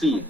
proceed.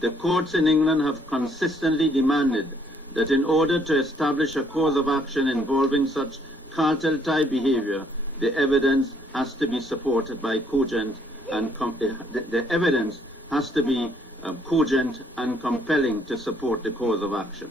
The courts in England have consistently demanded that in order to establish a cause of action involving such cartel-type behavior, the evidence has to be supported by cogent and the evidence has to be cogent and compelling to support the cause of action.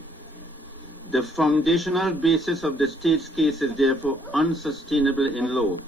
The foundational basis of the state's case is therefore unsustainable in law,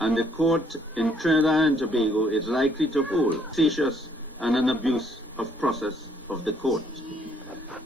and the court in Trinidad and Tobago is likely to hold vexatious and an abuse of process of the court.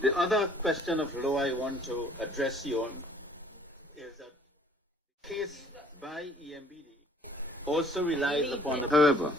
The other question of law I want to address you on is that the case by EMBD also relies upon, however,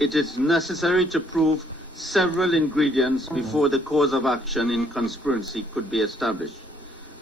it is necessary to prove several ingredients before the cause of action in conspiracy could be established.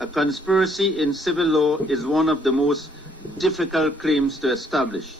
A conspiracy in civil law is one of the most difficult claims to establish.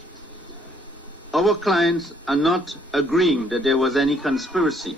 Our clients are not agreeing that there was any conspiracy,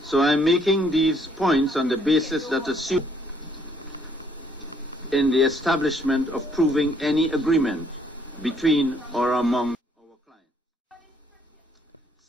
so I am making these points on the basis that assume in the establishment of proving any agreement between or among our clients.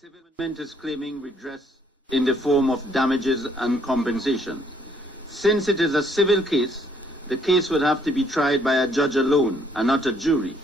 Civil government is claiming redress in the form of damages and compensation. Since it is a civil case, the case would have to be tried by a judge alone and not a jury.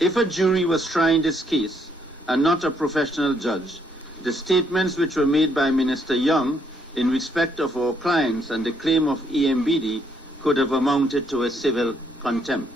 If a jury was trying this case and not a professional judge, the statements which were made by Minister Young in respect of our clients and the claim of EMBD could have amounted to a civil contempt.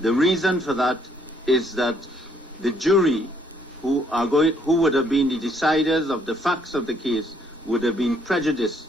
The reason for that is that the jury who would have been the deciders of the facts of the case would have been prejudiced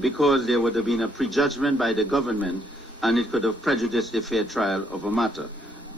because there would have been a prejudgment by the government, and it could have prejudiced the fair trial of a matter.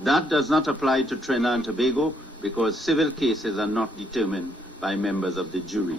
That does not apply to Trinidad and Tobago because civil cases are not determined by members of the jury,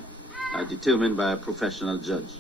are determined by a professional judge.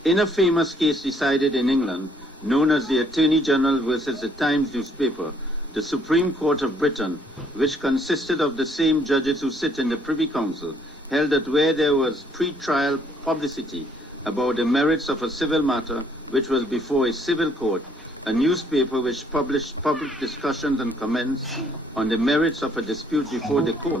In a famous case decided in England, known as the Attorney General versus the Times newspaper, the Supreme Court of Britain, which consisted of the same judges who sit in the Privy Council, held that where there was pre-trial publicity about the merits of a civil matter which was before a civil court, a newspaper which published public discussions and comments on the merits of a dispute before the court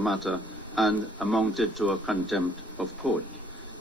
matter and amounted to a contempt of court.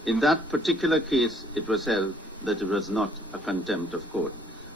In that particular case, it was held that it was not a contempt of court.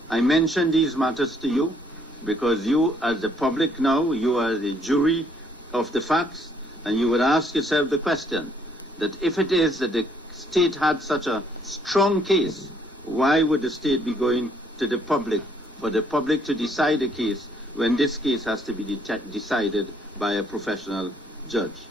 I mention these matters to you because you, as the public now, you are the jury of the facts, and you would ask yourself the question that if it is that the state had such a strong case, why would the state be going to the public for the public to decide a case when this case has to be decided by a professional judge?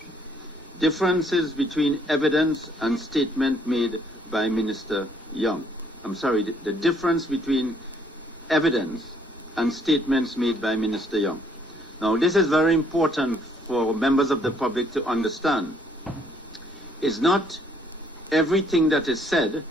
Differences between evidence and statement made by Minister Young. The difference between evidence and statements made by Minister Young. Now, this is very important for members of the public to understand. It's not everything that is said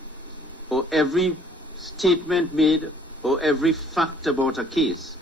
or every statement made or every fact about a case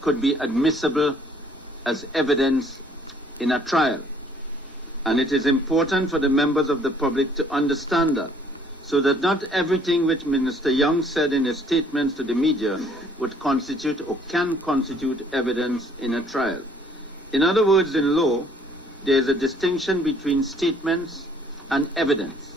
could be admissible as evidence in a trial. And it is important for the members of the public to understand that, so that not everything which Minister Young said in his statements to the media would constitute or can constitute evidence in a trial. In other words, in law, there is a distinction between statements and evidence.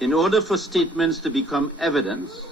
In order for statements to become evidence,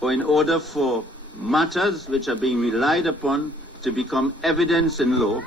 or in order for matters which are being relied upon to become evidence in law,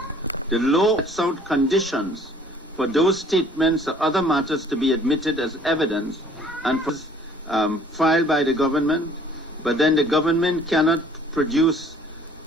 the law sets out conditions for those statements or other matters to be admitted as evidence and filed by the government, but then the government cannot produce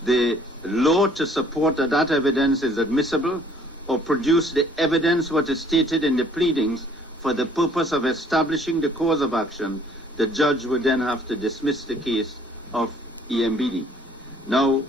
the law to support that that evidence is admissible, or produce the evidence what is stated in the pleadings for the purpose of establishing the cause of action. The judge would then have to dismiss the case of EMBD. Now,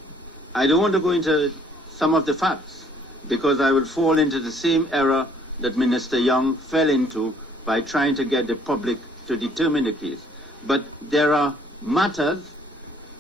I don't want to go into some of the facts because I would fall into the same error that Minister Young fell into by trying to get the public to determine the case. But there are matters,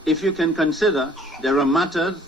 if you can consider, there are matters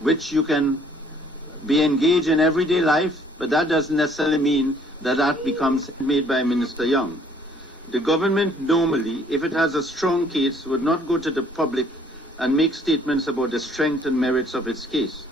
which you can be engaged in everyday life, but that doesn't necessarily mean that that becomes made by Minister Young. The government normally, if it has a strong case, would not go to the public and make statements about the strength and merits of its case.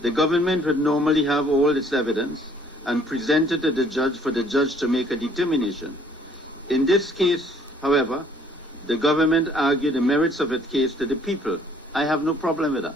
The government would normally have all its evidence and present it to the judge for the judge to make a determination. In this case, however, the government argued the merits of its case to the people. I have no problem with that.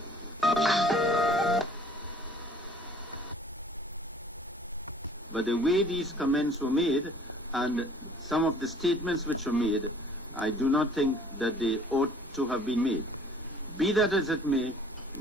But the way these comments were made and some of the statements which were made, I do not think that they ought to have been made. Be that as it may,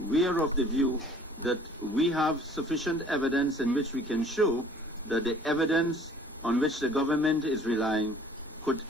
we are of the view that we have sufficient evidence in which we can show that the evidence on which the government is relying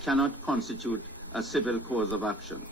cannot constitute a civil cause of action.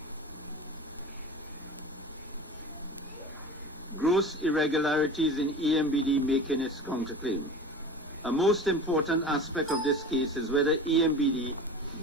Gross irregularities in EMBD making its counterclaim. A most important aspect of this case is whether EMBD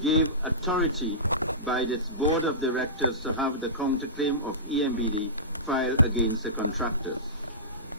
gave authority by its board of directors to have the counterclaim of EMBD filed against the contractors.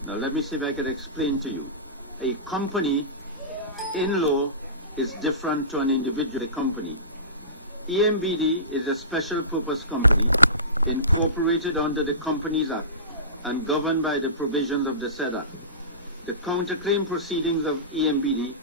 Now let me see if I can explain to you. A company in law is different to an individual company. EMBD is a special purpose company incorporated under the Companies Act and governed by the provisions of the said Act. The counterclaim proceedings of EMBD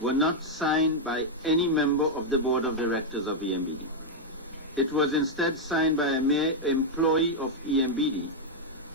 were not signed by any member of the board of directors of EMBD. It was instead signed by a mere employee of EMBD,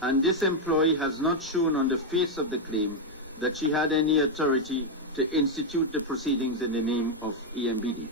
and this employee has not shown on the face of the claim that she had any authority to institute the proceedings in the name of EMBD.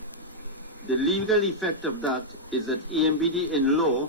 The legal effect of that is that EMBD in law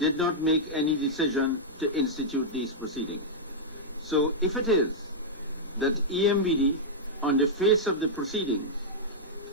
did not make any decision to institute these proceedings. So if it is that EMBD, on the face of the proceedings,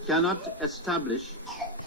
cannot establish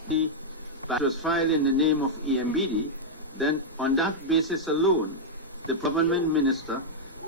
that was filed in the name of EMBD, then on that basis alone, the government minister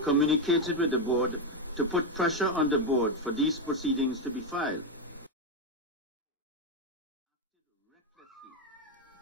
communicated with the board to put pressure on the board for these proceedings to be filed.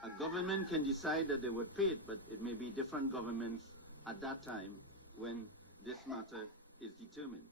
A government can decide that they would pay it, but it may be different governments at that time when this matter is determined.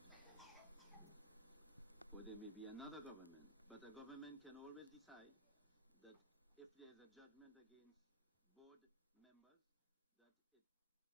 Or there may be another government, but a government can always decide that if there is a judgment against board members, that it could pay that sum of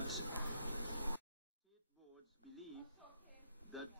damages. State boards believe that